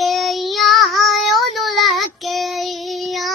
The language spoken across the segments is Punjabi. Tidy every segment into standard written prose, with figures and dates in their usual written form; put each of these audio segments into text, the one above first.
ਕੇ ਆਈਆਂ ਉਹਨੂੰ ਲੈ ਕੇ ਆਈਆਂ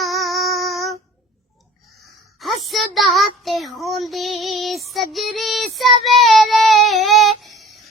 ਹੱਸਦਾ ਤੇ ਹੁੰਦੀ ਸਜਰੀ ਸਵੇਰੇ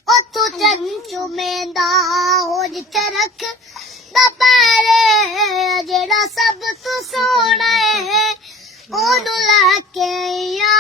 ਉੱਥੋਂ ਚੰਚੁਮੇਂਦਾ ਹੋ ਜਿੱਥੇ ਰੱਖ ਦਾ ਪੈਰੇ ਜਿਹੜਾ ਸਭ ਤੋਂ ਸੋਹਣਾ ਏ ਉਹਨੂੰ ਲੈ ਕੇ ਆਈਆਂ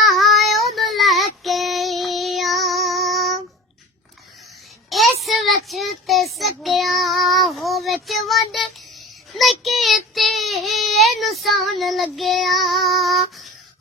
ਉਹਨੂੰ ਲੈ ਕੇ ਆਈਆਂ ਇਸ ਵਿੱਚ ਤੇ ਸਕਿਆ ਹੋ ਵਿੱਚ ਵੰਡ ਨਹੀਂ ਕੀਤੀ ਇਹਨੂੰ ਸੌਣ ਲੱਗਿਆ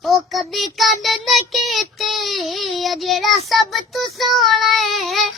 ਉਹ ਕਦੀ ਕੰਨ ਨਹੀਂ ਕੀਤੀ ਜਿਹੜਾ ਸਭ ਤੋਂ ਸੋਹਣਾ ਏ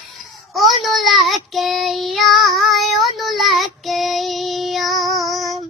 ਉਹਨੂੰ ਲੈ ਕੇ ਆਈਆਂ ਉਹਨੂੰ ਲੈ ਕੇ ਆਈਆਂ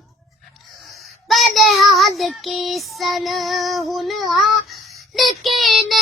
ਬੜੇ ਹਾਲ ਕੀ ਸਨ ਹੁਣ ਆ ਲੇਕਿਨ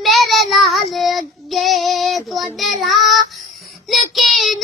ਮੇਰੇ ਲਾਲ ਅੱਗੇ ਤੁਹਾਡੇ ਲਾ ਲੇਕਿਨ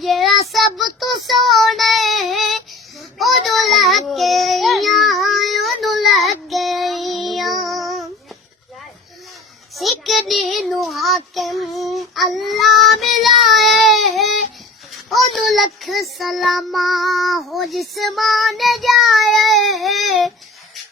ਜਿਹੜਾ ਸਭ ਤੋਂ ਸੋਹਣਾ ਏ ਉਹਨੂੰ ਲੈ ਕੇ ਆਈਆਂ ਉਹਨੂੰ ਲੈ ਕੇ ਆਈਆਂ ਸਿੱਖਦੀ ਨੂੰ ਹਾਕਮ ਅੱਲਾ ਮਿਲਾਏ ਉਹਨੂੰ ਲੱਖ ਸਲਾਮਾ ਹੋ ਜਿਸਮਾਨ ਜਾਏ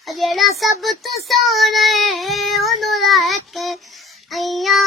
ਜਿਹੜਾ ਸਭ ਤੋਂ ਸੋਹਣਾ ਏ ਉਹਨੂੰ ਲੈ ਕੇ ਆਈਆਂ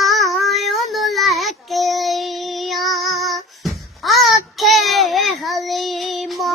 ਉਹਨੂੰ ਲੈ ਕੇ ਆਈਆਂ ਆਖੇ ਹਲੀਮਾ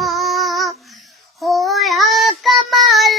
ਹੋਇਆ ਕਮਾਲ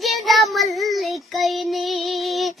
ਜਿਹਦਾ ਮਲਿਕ ਹੀ ਨੀ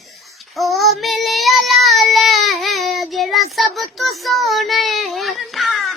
ਉਹ ਮਿਲਿਆ ਲਾਲ ਜਿਹੜਾ ਸਭ ਤੋਂ ਸੋਹਣਾ ਏ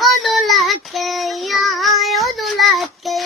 ਉਹਨੂੰ ਲੈ ਕੇ ਆਈਆਂ ਉਹਨੂੰ ਲੈ ਕੇ